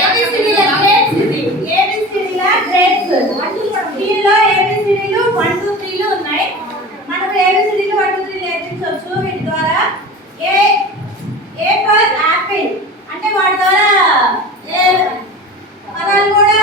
ఏబిసిడిల grades ఇది. ఏబిసిడిల grades. దీనిలో ఏబిసిడిలు 1 2 3లు ఉన్నాయి. మనం ఏబిసిడిలు 1 2 3 నేర్పించవచ్చు వీటి ద్వారా. ఏ ఫర్ యాపిల్ అంటే వాటి ద్వారా పదాలు కూడా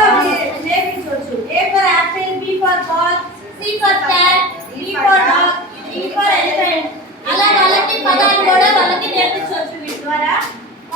నేర్పించవచ్చు. A for apple, B for ball, C for cat, D for dog, E for elephant. అలా వాళ్ళకి పదాలు కూడా వాళ్ళకి నేర్పించవచ్చు వీటి ద్వారా.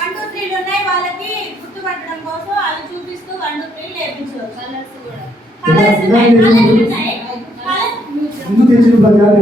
1 2 3లు ఉన్నాయి వాళ్ళకి గుర్తుపట్టడం కోసం అవి చూపిస్తూ 1 2 3 నేర్పించవచ్చు. కలర్స్ కూడా కలర్స్ ఉన్నాయి. ముందు తెచ్చిన ప్రకారం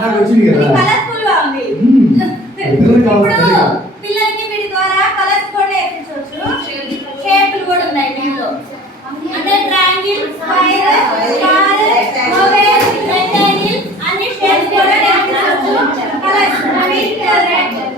నాకు వచ్చింది కదా కలర్ఫుల్ గా ఉంది. పిల్లలకి వీటి ద్వారా కలర్స్ కూడా నేర్పించవచ్చు. షేపులు కూడా ఉన్నాయి దీంట్లో. అంటే triangle, square, star, oval, rectangle అన్ని షేప్స్ కూడా నేర్పించవచ్చు. కలర్స్ రెడ్,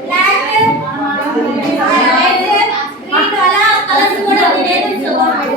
బ్లాక్, గ్రీన్ అలా కలర్స్ కూడా నేర్పించవచ్చు.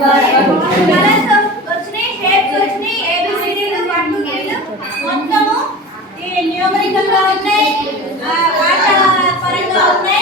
కలర్స్ వచ్చినాయి, షేప్స్ వచ్చినాయి. ఏబిసిడీలు 1 2 3లు మొత్తము న్యూమరికల్ గా ఉన్నాయి, భాష పరంగా ఉన్నాయి.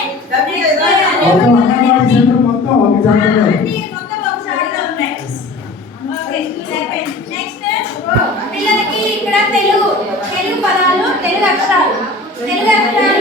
నెక్స్ట్ పిల్లలకి ఇక్కడ తెలుగు పదాలు, తెలుగు అక్షరాలు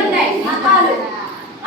ఉన్నాయి. అకాలు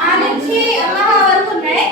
ఆ నుంచి అమ్మహ వరకు ఉన్నాయి.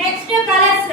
నెక్స్ట్ కలర్స్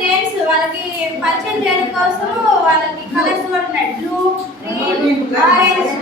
నేమ్స్ వాళ్ళకి పరిచయం చేయడం కోసం వాళ్ళకి కలర్స్ కూడా ఉన్నాయి. Blue, green, orange.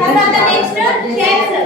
తర్వాత next shapes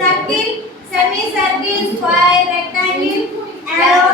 circle, semi circle, square, rectangle, arrow.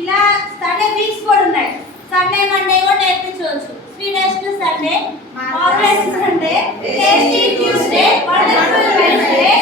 ఇలా సండే వీక్స్ కూడా ఉన్నాయి. సండే మండే కూడా నేర్పించవచ్చు. Sweetest Sunday, marvellous Sunday, tasty Tuesday, wonderful Wednesday,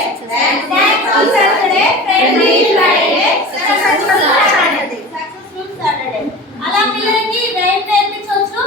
thankful Saturday, friendly Friday, successful Saturday. అలా పిల్లలకి రైట్ నేర్పించవచ్చు.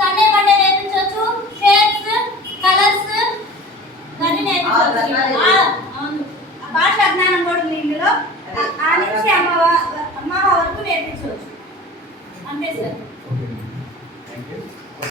సండే మండే నేర్పించవచ్చు. షేప్స్, కలర్స్ అన్ని నేర్పించవచ్చు. అవును, భాషా జ్ఞానం కూడా ఉంది ఇందులో. ఆ నుంచి అమ్మ వరకు నేర్పించవచ్చు. అంతే సార్.